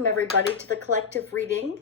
welcome everybody to the collective reading.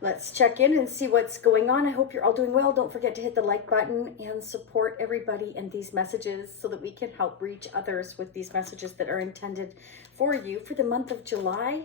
Let's check in and see what's going on. I hope you're all doing well. Don't forget to hit the like button and support everybody in these messages so that we can help reach others with these messages that are intended for you for the month of July.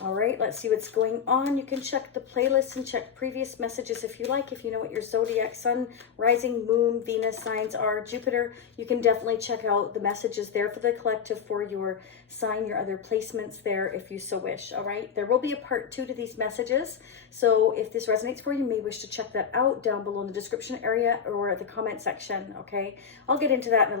All right, let's see what's going on. You can check the playlist and check previous messages if you like. If you know what your zodiac, sun, rising, moon, Venus signs are, Jupiter, you can definitely check out the messages there for the collective for your sign, your other placements there if you so wish. All right, there will be a part 2 to these messages. So if this resonates for you, you may wish to check that out down below in the description area or the comment section. Okay, I'll get into that in a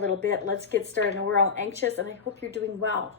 little bit. Let's get started. And we're all anxious and I hope you're doing well.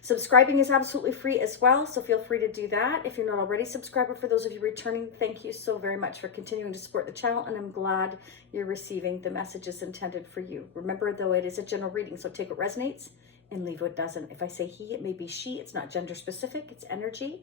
Subscribing is absolutely free as well, so feel free to do that. If you're not already a subscriber, for those of you returning, thank you so very much for continuing to support the channel, and I'm glad you're receiving the messages intended for you. Remember, though, it is a general reading, so take what resonates and leave what doesn't. If I say he, it may be she. It's not gender specific, it's energy,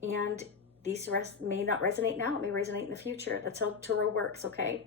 and these may not resonate now. It may resonate in the future. That's how tarot works, okay?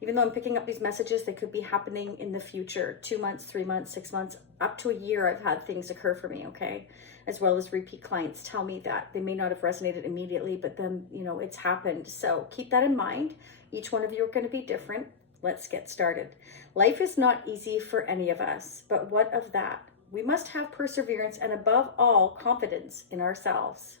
Even though I'm picking up these messages, they could be happening in the future. 2 months, 3 months, 6 months, up to a year I've had things occur for me, okay? As well as repeat clients tell me that they may not have resonated immediately, but then, you know, it's happened. So keep that in mind. Each one of you are going to be different. Let's get started. Life is not easy for any of us, but what of that? We must have perseverance and above all, confidence in ourselves.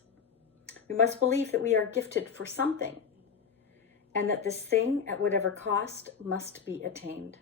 We must believe that we are gifted for something, and that this thing, at whatever cost, must be attained.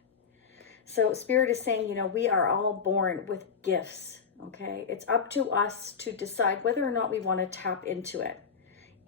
So Spirit is saying, you know, we are all born with gifts, okay? It's up to us to decide whether or not we want to tap into it.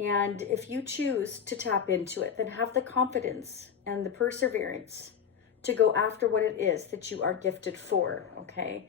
And if you choose to tap into it, then have the confidence and the perseverance to go after what it is that you are gifted for, okay?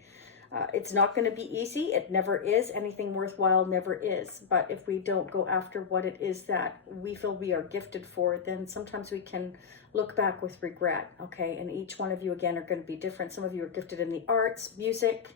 It's not going to be easy. It never is. Anything worthwhile never is. But if we don't go after what it is that we feel we are gifted for, then sometimes we can look back with regret, okay? And each one of you, again, are going to be different. Some of you are gifted in the arts, music,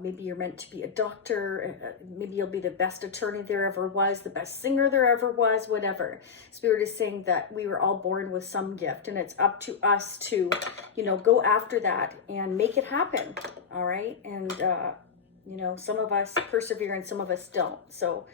maybe you're meant to be a doctor. Maybe you'll be the best attorney there ever was, the best singer there ever was, whatever. Spirit is saying that we were all born with some gift, and it's up to us to, you know, go after that and make it happen. All right. And, some of us persevere and some of us don't. So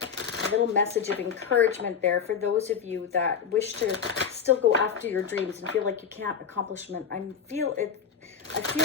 a little message of encouragement there for those of you that wish to still go after your dreams and feel like you can't accomplish them. I feel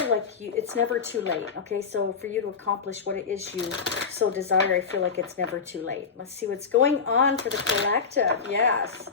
like it's never too late, okay? So for you to accomplish what it is you so desire, I feel like it's never too late. Let's see what's going on for the collective. Yes.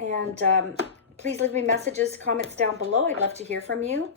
And please leave me messages, comments down below. I'd love to hear from you.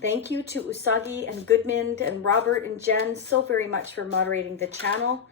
Thank you to Usagi and Goodmond and Robert and Jen so very much for moderating the channel.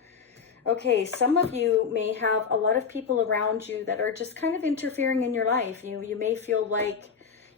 Okay, some of you may have a lot of people around you that are just kind of interfering in your life. You may feel like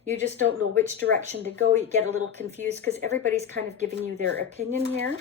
you just don't know which direction to go. You get a little confused because everybody's kind of giving you their opinion here.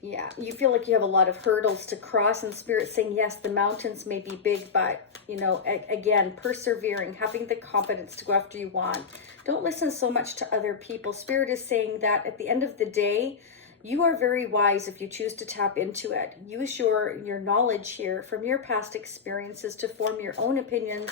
Yeah, you feel like you have a lot of hurdles to cross, and Spirit saying, yes, the mountains may be big, but, you know, again, persevering, having the confidence to go after you want. Don't listen so much to other people. Spirit is saying that at the end of the day, you are very wise if you choose to tap into it. Use your knowledge here from your past experiences to form your own opinions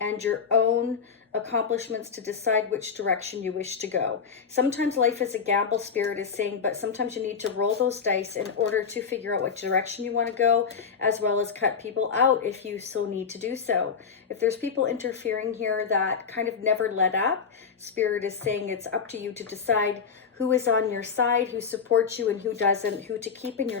and your own accomplishments to decide which direction you wish to go. Sometimes life is a gamble, Spirit is saying, but sometimes you need to roll those dice in order to figure out which direction you want to go, as well as cut people out if you so need to do so. If there's people interfering here that kind of never let up, Spirit is saying it's up to you to decide who is on your side, who supports you and who doesn't, who to keep in your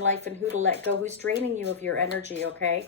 life and who to let go, who's draining you of your energy, okay?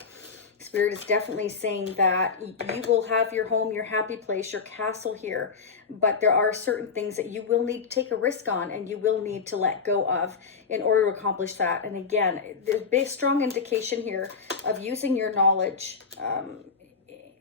Spirit is definitely saying that you will have your home, your happy place, your castle here, but there are certain things that you will need to take a risk on and you will need to let go of in order to accomplish that. And again, there's a big, strong indication here of using your knowledge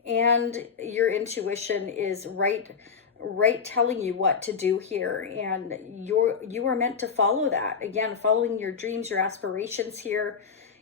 and your intuition is right telling you what to do here, and you are meant to follow that. Again, following your dreams, your aspirations here.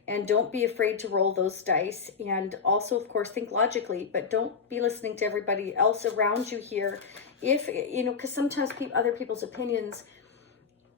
And don't be afraid to roll those dice. And also, of course, think logically, but don't be listening to everybody else around you here. If, you know, because sometimes other people's opinions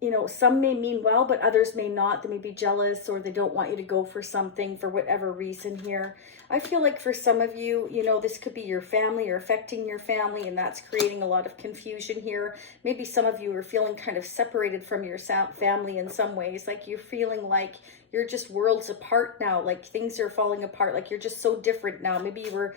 you know, some may mean well, but others may not. They may be jealous, or they don't want you to go for something for whatever reason here. I feel like for some of you, you know, this could be your family or affecting your family, and that's creating a lot of confusion here. Maybe some of you are feeling kind of separated from your family in some ways, like you're feeling like you're just worlds apart now, like things are falling apart, like you're just so different now. Maybe you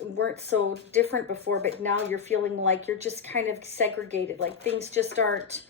weren't so different before, but now you're feeling like you're just kind of segregated, like things just aren't,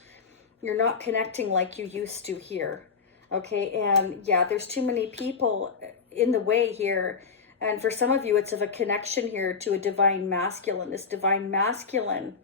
you're not connecting like you used to here. Okay, and yeah, there's too many people in the way here. And for some of you, it's of a connection here to a divine masculine. This divine masculine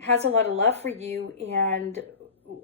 has a lot of love for you, and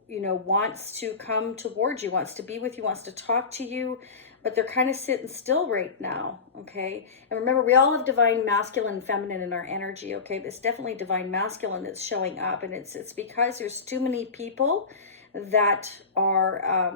you know, wants to come towards you, wants to be with you, wants to talk to you, but they're kind of sitting still right now. Okay, and remember, we all have divine masculine and feminine in our energy. Okay, it's definitely divine masculine that's showing up, and it's because there's too many people that are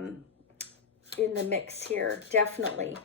in the mix here. Definitely.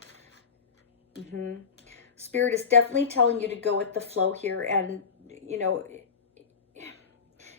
Spirit is definitely telling you to go with the flow here, and you know,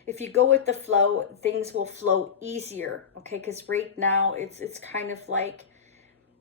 if you go with the flow, things will flow easier. Okay, because right now it's kind of like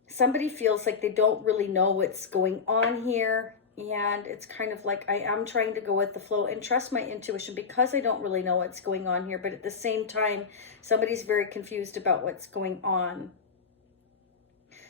somebody feels like they don't really know what's going on here, and it's kind of like I am trying to go with the flow and trust my intuition because I don't really know what's going on here, but at the same time somebody's very confused about what's going on.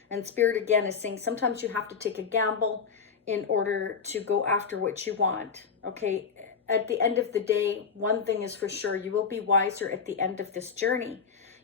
And Spirit again is saying sometimes you have to take a gamble in order to go after what you want. Okay, at the end of the day, one thing is for sure, you will be wiser at the end of this journey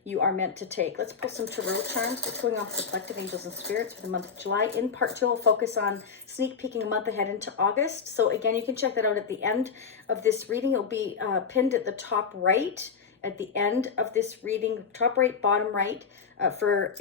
you are meant to take. Let's pull some tarot charms. What's going on with the collective angels and spirits for the month of July? In part 2, I'll focus on sneak peeking a month ahead into August. So again, you can check that out at the end of this reading. It'll be pinned at the top right at the end of this reading, top right, bottom right, for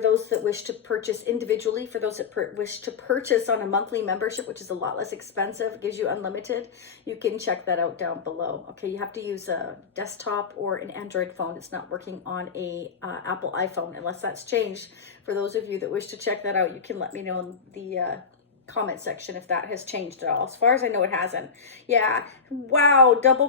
those that wish to purchase individually, for those that wish to purchase on a monthly membership, which is a lot less expensive, it gives you unlimited. You can check that out down below. Okay, you have to use a desktop or an Android phone. It's not working on a Apple iPhone unless that's changed. For those of you that wish to check that out, you can let me know in the comment section if that has changed at all. As far as I know, it hasn't. Yeah, wow, double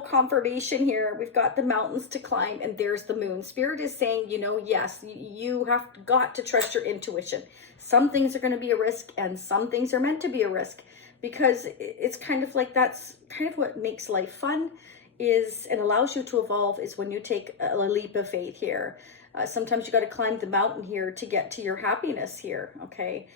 confirmation here. We've got the mountains to climb, and there's the moon. Spirit is saying, you know, yes, you have got to trust your intuition. Some things are going to be a risk, and some things are meant to be a risk, because it's kind of like that's kind of what makes life fun is and allows you to evolve, is when you take a leap of faith here. Sometimes you got to climb the mountain here to get to your happiness here. Okay,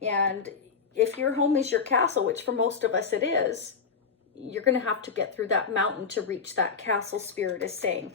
and if your home is your castle, which for most of us it is, you're going to have to get through that mountain to reach that castle, Spirit is saying.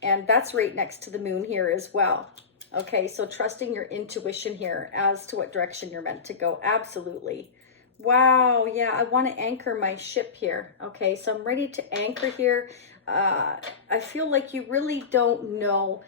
And that's right next to the moon here as well. Okay, so trusting your intuition here as to what direction you're meant to go. Absolutely. Wow, yeah, I want to anchor my ship here. Okay, so I'm ready to anchor here. I feel like you really don't know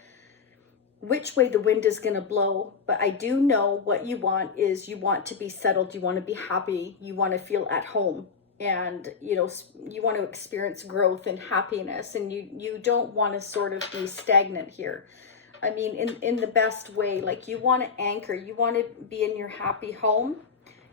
which way the wind is going to blow, but I do know what you want is you want to be settled, you want to be happy, you want to feel at home, and you know, you want to experience growth and happiness, and you don't want to sort of be stagnant here. I mean, in the best way, like you want to anchor, you want to be in your happy home,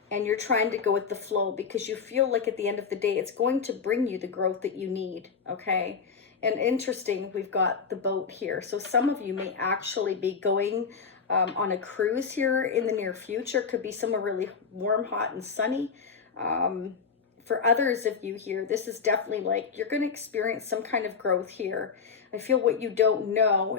and you're trying to go with the flow because you feel like at the end of the day it's going to bring you the growth that you need. Okay, and interesting, we've got the boat here. So some of you may actually be going on a cruise here in the near future. Could be somewhere really warm, hot, and sunny. For others of you here, this is definitely like you're going to experience some kind of growth here. I feel what you don't know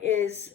is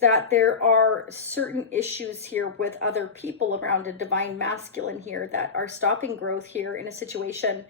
that there are certain issues here with other people around a divine masculine here that are stopping growth here in a situation,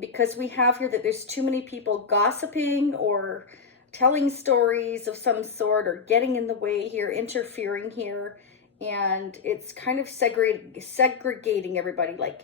because we have here that there's too many people gossiping or telling stories of some sort or getting in the way here, interfering here, and it's kind of segregating everybody, like,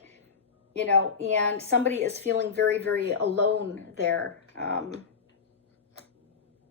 you know, and somebody is feeling very, very alone there.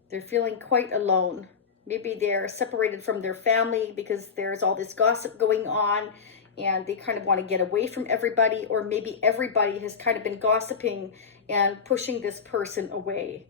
They're feeling quite alone. Maybe they're separated from their family because there's all this gossip going on, and they kind of want to get away from everybody, or maybe everybody has kind of been gossiping and pushing this person away,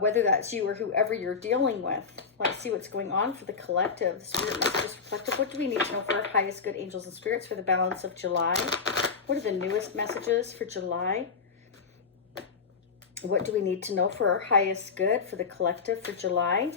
whether that's you or whoever you're dealing with. Let's see what's going on for the collective. Spirit messages for collective. What do we need to know for our highest good angels and spirits for the balance of July? What are the newest messages for July? What do we need to know for our highest good for the collective for July?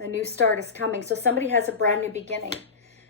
A new start is coming. So somebody has a brand new beginning.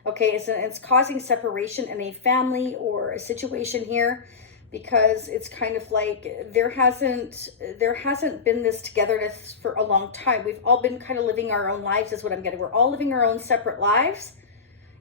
Okay, it's causing separation in a family or a situation here, because it's kind of like there hasn't been this togetherness for a long time. We've all been kind of living our own lives is what I'm getting. We're all living our own separate lives,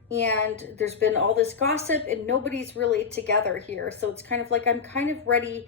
and there's been all this gossip and nobody's really together here. So it's kind of like I'm kind of ready,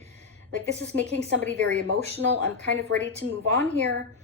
like this is making somebody very emotional. I'm kind of ready to move on here,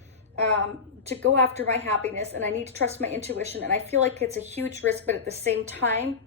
to go after my happiness, and I need to trust my intuition. And I feel like it's a huge risk, but at the same time,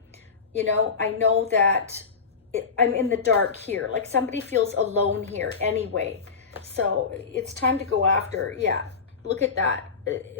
you know, I know that I'm in the dark here. Like somebody feels alone here anyway. So it's time to go after. Yeah, look at that.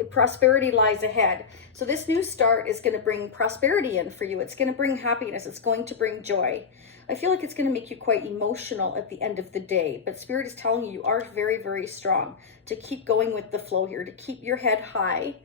Prosperity lies ahead. So this new start is going to bring prosperity in for you. It's going to bring happiness. It's going to bring joy. I feel like it's going to make you quite emotional at the end of the day. But Spirit is telling you, you are very, very strong to keep going with the flow here, to keep your head high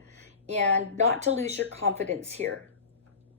and not to lose your confidence here.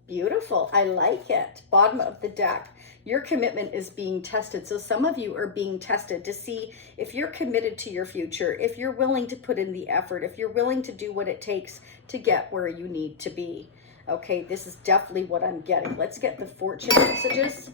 Beautiful. I like it. Bottom of the deck. Your commitment is being tested. So some of you are being tested to see if you're committed to your future, if you're willing to put in the effort, if you're willing to do what it takes to get where you need to be. Okay, this is definitely what I'm getting. Let's get the fortune messages.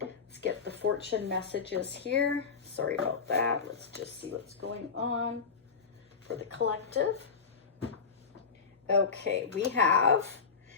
Let's get the fortune messages here. Sorry about that. Let's just see what's going on for the collective. Okay, we have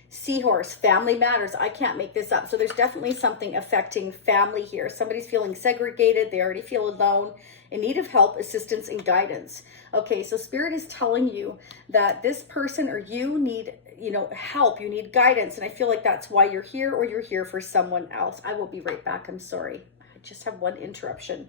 Seahorse, family matters. I can't make this up. So there's definitely something affecting family here. Somebody's feeling segregated. They already feel alone, in need of help, assistance, and guidance. Okay, so Spirit is telling you that this person or you need, you know, help. You need guidance. And I feel like that's why you're here, or you're here for someone else. I will be right back. I'm sorry. I just have one interruption.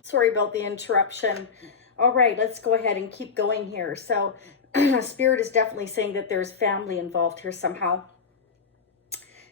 Sorry about the interruption. All right, let's go ahead and keep going here. So Spirit is definitely saying that there's family involved here somehow.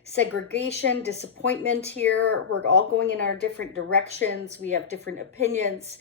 Segregation, disappointment here. We're all going in our different directions. We have different opinions,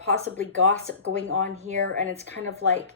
possibly gossip going on here. And it's kind of like,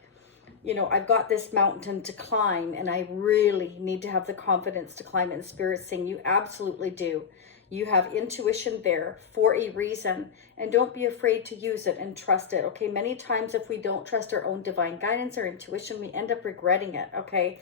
you know, I've got this mountain to climb and I really need to have the confidence to climb it. And Spirit's saying you absolutely do. You have intuition there for a reason, and don't be afraid to use it and trust it. Okay, many times if we don't trust our own divine guidance or intuition, we end up regretting it. Okay,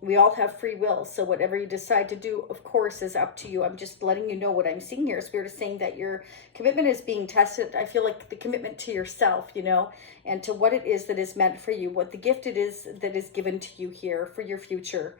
we all have free will, so whatever you decide to do, of course, is up to you. I'm just letting you know what I'm seeing here. Spirit is saying that your commitment is being tested. I feel like the commitment to yourself, you know, and to what it is that is meant for you, what the gift it is that is given to you here for your future.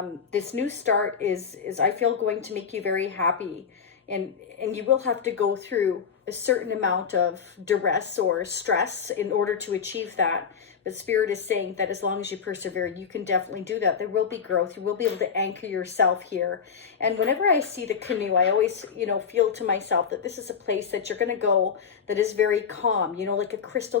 This new start is I feel going to make you very happy, and you will have to go through a certain amount of duress or stress in order to achieve that. But Spirit is saying that as long as you persevere, you can definitely do that. There will be growth. You will be able to anchor yourself here. And whenever I see the canoe, I always, you know, feel to myself that this is a place that you're going to go that is very calm, you know, like a crystal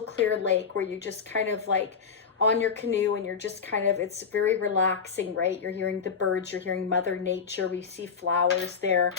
clear lake where you're just kind of like on your canoe and you're just kind of, it's very relaxing, right? You're hearing the birds, you're hearing Mother Nature, we see flowers there.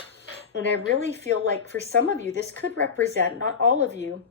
And I really feel like for some of you, this could represent, not all of you,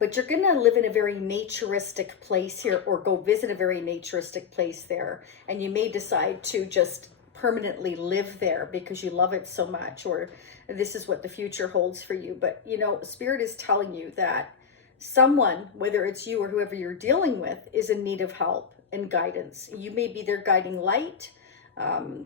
but you're going to live in a very naturistic place here, or go visit a very naturistic place there. And you may decide to just permanently live there because you love it so much, or this is what the future holds for you. But, you know, Spirit is telling you that someone, whether it's you or whoever you're dealing with, is in need of help and guidance. You may be their guiding light.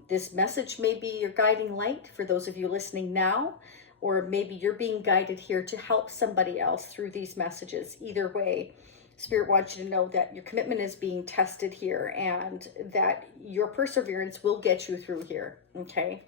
This message may be your guiding light for those of you listening now, or maybe you're being guided here to help somebody else through these messages. Either way, Spirit wants you to know that your commitment is being tested here and that your perseverance will get you through here, okay?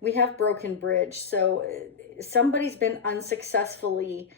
We have broken bridge. So somebody's been unsuccessfully,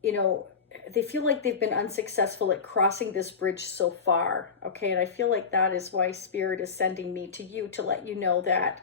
you know, they feel like they've been unsuccessful at crossing this bridge so far, okay? And I feel like that is why Spirit is sending me to you to let you know that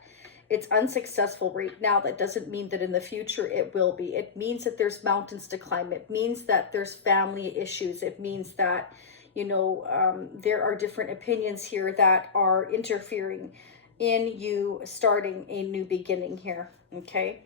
it's unsuccessful right now. That doesn't mean that in the future it will be. It means that there's mountains to climb. It means that there's family issues. It means that, you know, there are different opinions here that are interfering in you starting a new beginning here, okay?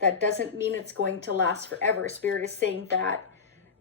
That doesn't mean it's going to last forever. Spirit is saying that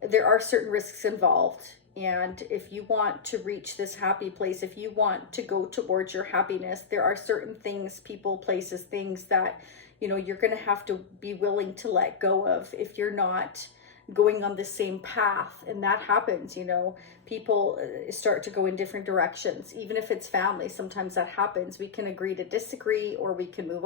there are certain risks involved. And if you want to reach this happy place, if you want to go towards your happiness, there are certain things, people, places, things that, you know, you're going to have to be willing to let go of if you're not going on the same path. And that happens, you know, people start to go in different directions. Even if it's family, sometimes that happens. We can agree to disagree, or we can move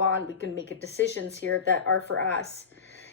on. We can make decisions here that are for us.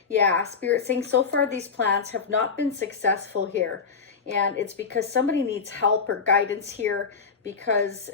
Yeah, Spirit saying so far these plans have not been successful here. And it's because somebody needs help or guidance here, because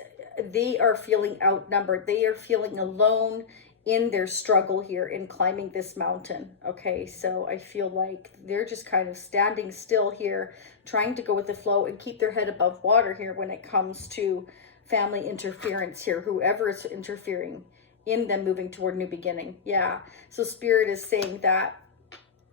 they are feeling outnumbered. They are feeling alone in their struggle here in climbing this mountain. Okay, so I feel like they're just kind of standing still here, trying to go with the flow and keep their head above water here when it comes to family interference here, whoever is interfering in them moving toward new beginning. Yeah, so Spirit is saying that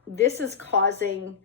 this is causing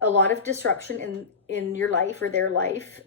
a lot of disruption in your life or their life,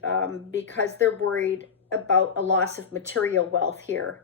because they're worried about a loss of material wealth here.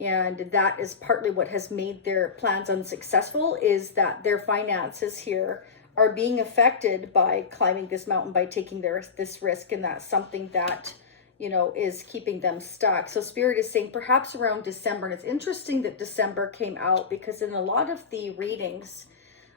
And that is partly what has made their plans unsuccessful, is that their finances here are being affected by climbing this mountain, by taking this risk. And that's something that, you know, is keeping them stuck. So Spirit is saying perhaps around December. And it's interesting that December came out, because in a lot of the readings,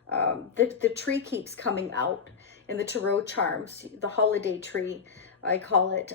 the tree keeps coming out in the tarot charms, the holiday tree, I call it.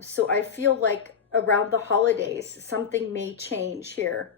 So I feel like around the holidays, something may change here.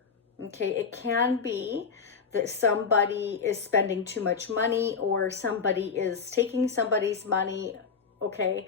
Okay, it can be that somebody is spending too much money, or somebody is taking somebody's money. Okay,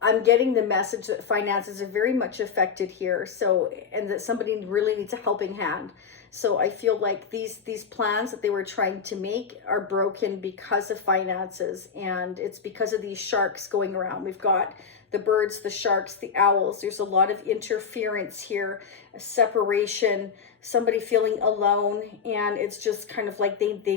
I'm getting the message that finances are very much affected here. So, and that somebody really needs a helping hand. So I feel like these plans that they were trying to make are broken because of finances, and it's because of these sharks going around. We've got the birds, the sharks, the owls. There's a lot of interference here, a separation, somebody feeling alone, and it's just kind of like they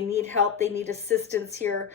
need help, they need assistance here.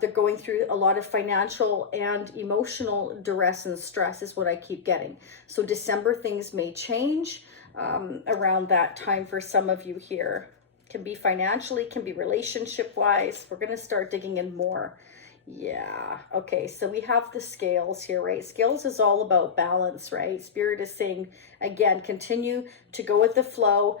They're going through a lot of financial and emotional duress and stress is what I keep getting. So December, things may change around that time for some of you here. Can be financially, can be relationship wise. We're going to start digging in more. Yeah. Okay. So we have the scales here, right? Scales is all about balance, right? Spirit is saying, again, continue to go with the flow,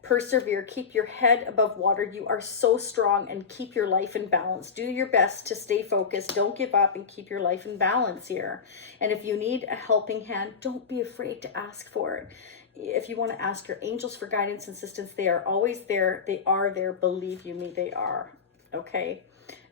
persevere, keep your head above water. You are so strong, and keep your life in balance. Do your best to stay focused. Don't give up, and keep your life in balance here. And if you need a helping hand, don't be afraid to ask for it. If you want to ask your angels for guidance and assistance, they are always there. They are there. Believe you me, they are. Okay.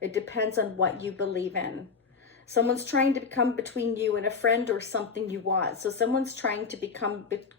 It depends on what you believe in. Someone's trying to come between you and a friend or something you want. So someone's trying to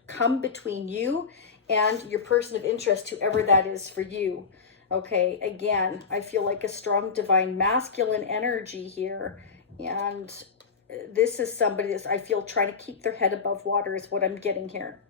come between you and your person of interest, whoever that is for you. Okay, again, I feel like a strong divine masculine energy here. And this is somebody that I feel trying to keep their head above water is what I'm getting here.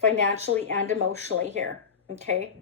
Financially and emotionally here. Okay,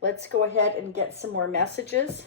let's go ahead and get some more messages.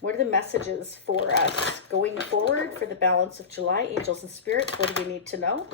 What are the messages for us going forward for the balance of July? Angels and spirits, what do we need to know?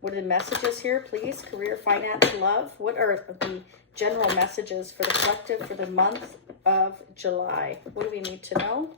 What are the messages here, please? Career, finance, love. What are the general messages for the collective for the month of July? What do we need to know?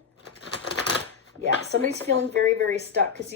Yeah, somebody's feeling very, very stuck, because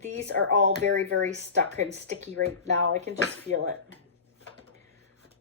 these are all very, very stuck and sticky right now. I can just feel it.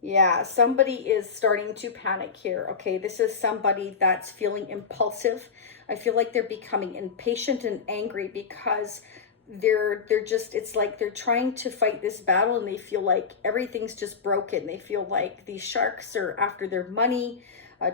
Yeah, somebody is starting to panic here. Okay, this is somebody that's feeling impulsive. I feel like they're becoming impatient and angry, because they're just, it's like they're trying to fight this battle, and they feel like everything's just broken. They feel like these sharks are after their money,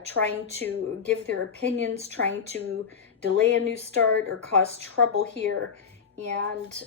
trying to give their opinions, trying to delay a new start or cause trouble here. And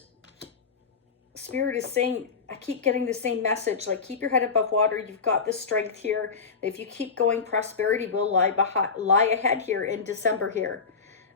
Spirit is saying, I keep getting the same message, like keep your head above water. You've got the strength here. If you keep going, prosperity will lie ahead here in December here.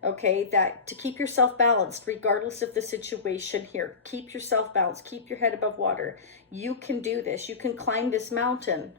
Okay, that to keep yourself balanced regardless of the situation here. Keep yourself balanced. Keep your head above water. You can do this. You can climb this mountain.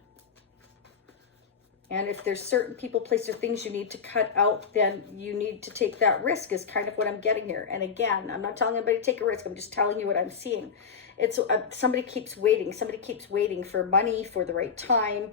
And if there's certain people, places, or things you need to cut out, then you need to take that risk is kind of what I'm getting here. And again, I'm not telling anybody to take a risk. I'm just telling you what I'm seeing. It's somebody keeps waiting. Somebody keeps waiting for money, for the right time.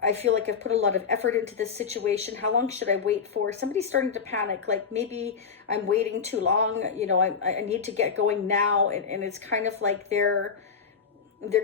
I feel like I've put a lot of effort into this situation. How long should I wait for? Somebody's starting to panic. Like maybe I'm waiting too long. You know, I need to get going now. And it's kind of like they're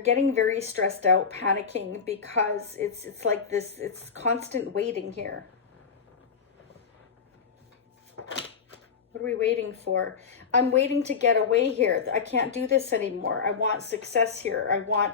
getting very stressed out, panicking, because it's like this, it's constant waiting here. What are we waiting for? I'm waiting to get away here. I can't do this anymore. I want success here. I want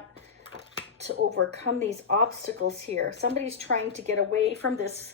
to overcome these obstacles here. Somebody's trying to get away from this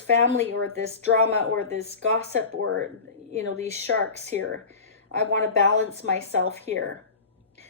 family or this drama or this gossip or, you know, these sharks here. I want to balance myself here.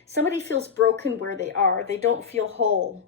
Somebody feels broken where they are. They don't feel whole.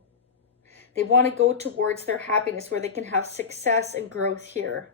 They want to go towards their happiness where they can have success and growth here.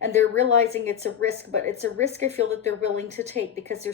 And they're realizing it's a risk, but it's a risk I feel that they're willing to take because they're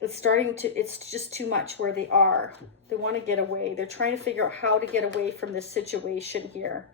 it's just too much where they are. They want to get away. They're trying to figure out how to get away from this situation here.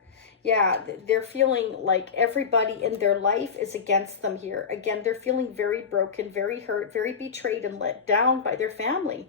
Yeah, they're feeling like everybody in their life is against them here. Again, they're feeling very broken, very hurt, very betrayed and let down by their family.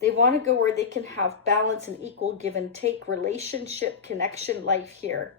They want to go where they can have balance and equal give and take, relationship, connection, life here.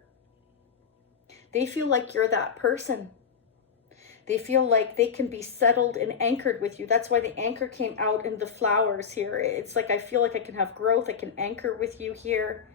They feel like you're that person. They feel like they can be settled and anchored with you. That's why the anchor came out in the flowers here. It's like I feel like I can have growth. I can anchor with you here.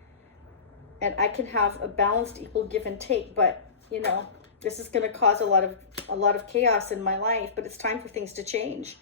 And I can have a balanced, equal give and take. But, you know, this is going to cause a lot of chaos in my life. But it's time for things to change.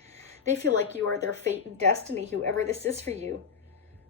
They feel like you are their fate and destiny, whoever this is for you.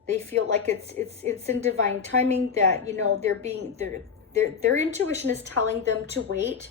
They feel like it's in divine timing that, you know, their intuition is telling them to wait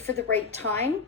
for the right time,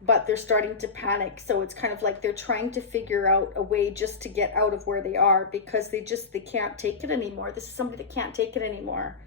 but they're starting to panic. So it's kind of like they're trying to figure out a way just to get out of where they are because they can't take it anymore. This is somebody that can't take it anymore.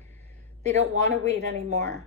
They don't want to wait anymore.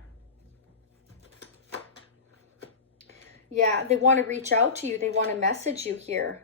Yeah, they want to reach out to you. They want to message you here.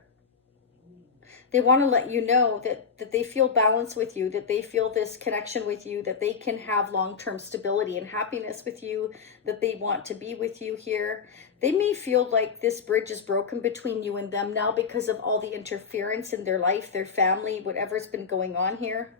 They want to let you know that they feel balance with you, that they feel this connection with you, that they can have long-term stability and happiness with you, that they want to be with you here. They may feel like this bridge is broken between you and them now because of all the interference in their life, their family, whatever's been going on here.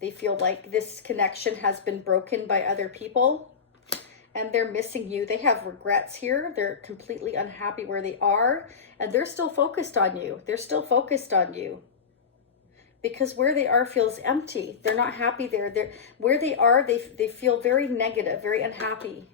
They feel like this connection has been broken by other people and they're missing you. They have regrets here. They're completely unhappy where they are. And they're still focused on you. They're still focused on you. Because where they are feels empty. They're not happy there. Where they are, they feel very negative, very unhappy.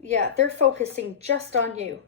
Yeah, they're focusing just on you.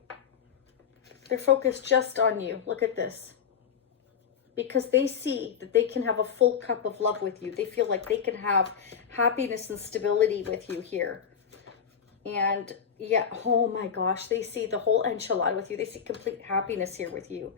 They're focused just on you. Look at this. Because they see that they can have a full cup of love with you. They feel like they can have happiness and stability with you here. And yeah, oh my gosh, they see the whole enchilada with you. They see complete happiness here with you.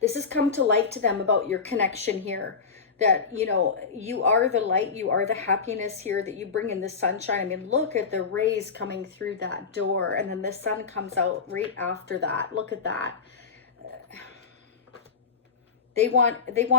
This has come to light to them about your connection here. That, you know, you are the light, you are the happiness here, that you bring in the sunshine. I mean, look at the rays coming through that door, and then the sun comes out right after that. Look at that. They want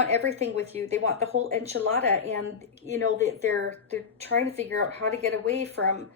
everything with you. They want the whole enchilada, and you know they're trying to figure out how to get away from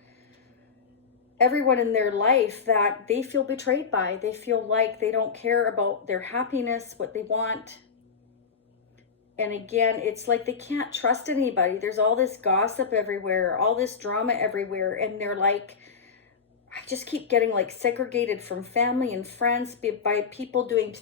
everyone in their life that they feel betrayed by. They feel like they don't care about their happiness, what they want. And again, it's like they can't trust anybody. There's all this gossip everywhere, all this drama everywhere, and they're like, I just keep getting like segregated from family and friends by people doing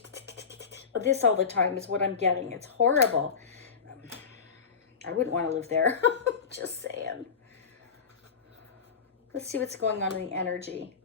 this all the time is what I'm getting. It's horrible. I wouldn't want to live there. Just saying. Let's see what's going on in the energy.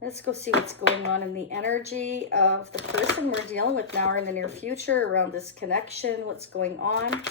Let's go see what's going on in the energy of the person we're dealing with now or in the near future around this connection. What's going on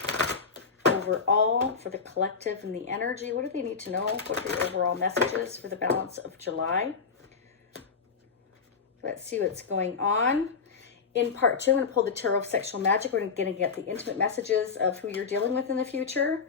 overall for the collective and the energy? What do they need to know? What are the overall messages for the balance of July? Let's see what's going on. In part 2, I'm going to pull the Tarot of Sexual Magic. We're going to get the intimate messages of who you're dealing with in the future.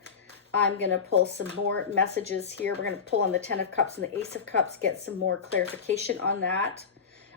I'm going to pull some more messages here. We're going to pull on the 10 of Cups and the Ace of Cups, get some more clarification on that.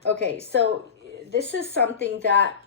Okay, so this is something that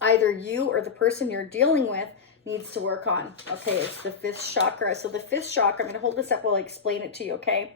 either you or the person you're dealing with needs to work on. Okay, it's the 5th chakra. So the 5th chakra, I'm going to hold this up while I explain it to you, okay?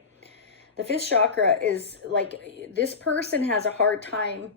The 5th chakra is like, this person has a hard time,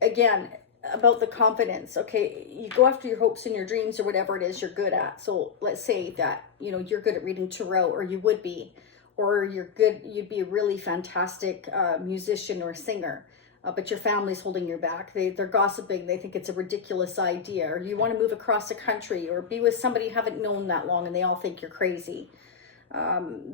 again, about the confidence. Okay, you go after your hopes and your dreams or whatever it is you're good at. So let's say that, you know, you're good at reading tarot, or you would be, or you'd be a really fantastic musician or singer. but your family's holding your back. They're gossiping. They think it's a ridiculous idea. Or you want to move across the country or be with somebody you haven't known that long and they all think you're crazy.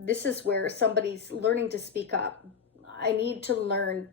This is where somebody's learning to speak up. I need to learn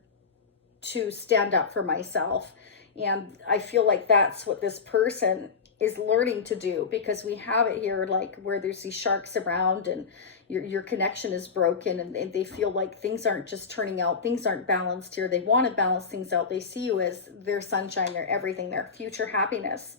to stand up for myself. And I feel like that's what this person is learning to do, because we have it here like where there's these sharks around and your connection is broken, and they feel like things aren't just turning out, things aren't balanced here. They want to balance things out. They see you as their sunshine, their everything, their future happiness.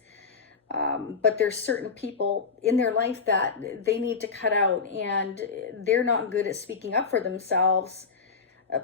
But there's certain people in their life that they need to cut out, and they're not good at speaking up for themselves.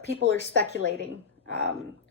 People are speculating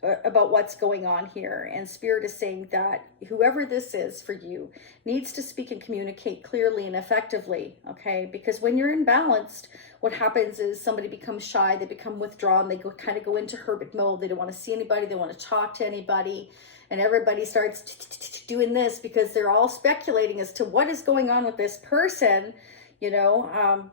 about what's going on here, and Spirit is saying that whoever this is for you needs to speak and communicate clearly and effectively, okay? Because when you're imbalanced, what happens is somebody becomes shy, they become withdrawn, they kind of go into hermit mode, they don't want to see anybody, they want to talk to anybody, and everybody starts doing this because they're all speculating as to what is going on with this person, you know,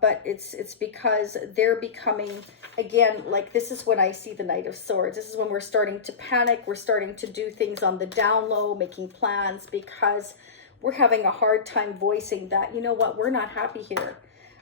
but it's because they're becoming, again, like this is when I see the Knight of Swords. This is when we're starting to panic. We're starting to do things on the down low, making plans, because we're having a hard time voicing that, you know what, we're not happy here.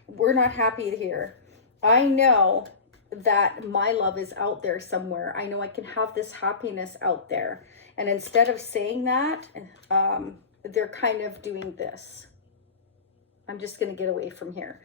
We're not happy here. I know that my love is out there somewhere. I know I can have this happiness out there. And instead of saying that, they're kind of doing this. I'm just going to get away from here.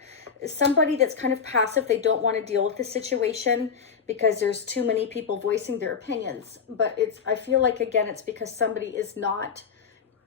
Somebody that's kind of passive, they don't want to deal with the situation because there's too many people voicing their opinions. But I feel like, again, it's because somebody is not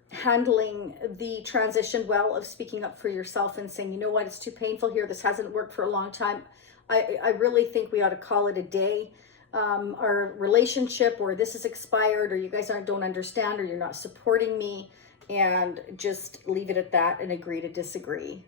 handling the transition well of speaking up for yourself and saying, you know what, it's too painful here. This hasn't worked for a long time. I really think we ought to call it a day. Our relationship, or this is expired, or you guys don't understand, or you're not supporting me. And just leave it at that and agree to disagree,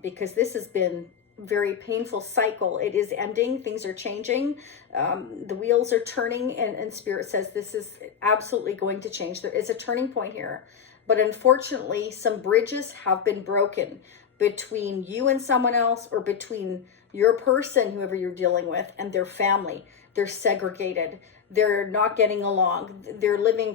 because this has been a very painful cycle. It is ending. Things are changing. The wheels are turning, and Spirit says this is absolutely going to change. There is a turning point here, but unfortunately some bridges have been broken between you and someone else, or between your person, whoever you're dealing with, and their family. They're segregated. They're not getting along. They're living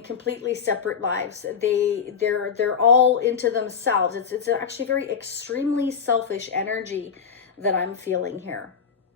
completely separate lives. They're all into themselves. It's actually very extremely selfish energy that I'm feeling here.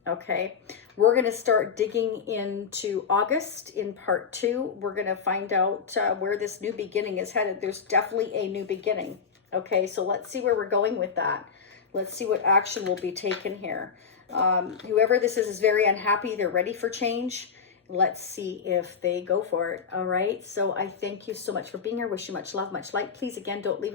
Okay, we're going to start digging into August in part 2. We're going to find out where this new beginning is headed. There's definitely a new beginning. Okay, so let's see where we're going with that. Let's see what action will be taken here. Whoever this is very unhappy. They're ready for change. Let's see if they go for it. All right. So I thank you so much for being here. Wish you much love, much light. Please, again, don't leave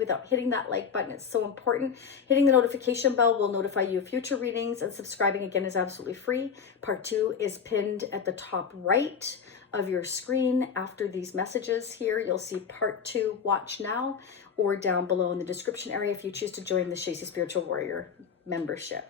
without hitting that like button. It's so important. Hitting the notification bell will notify you of future readings, and subscribing, again, is absolutely free. Part 2 is pinned at the top right of your screen. After these messages here, you'll see part 2, watch now, or down below in the description area if you choose to join the Shazy Spiritual Warrior membership.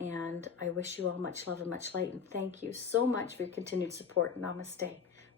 And I wish you all much love and much light. And thank you so much for your continued support. Namaste.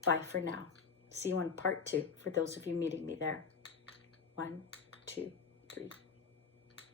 Bye for now. See you on part 2 for those of you meeting me there. 1, 2, 3,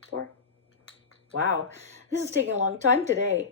4. Wow. This is taking a long time today.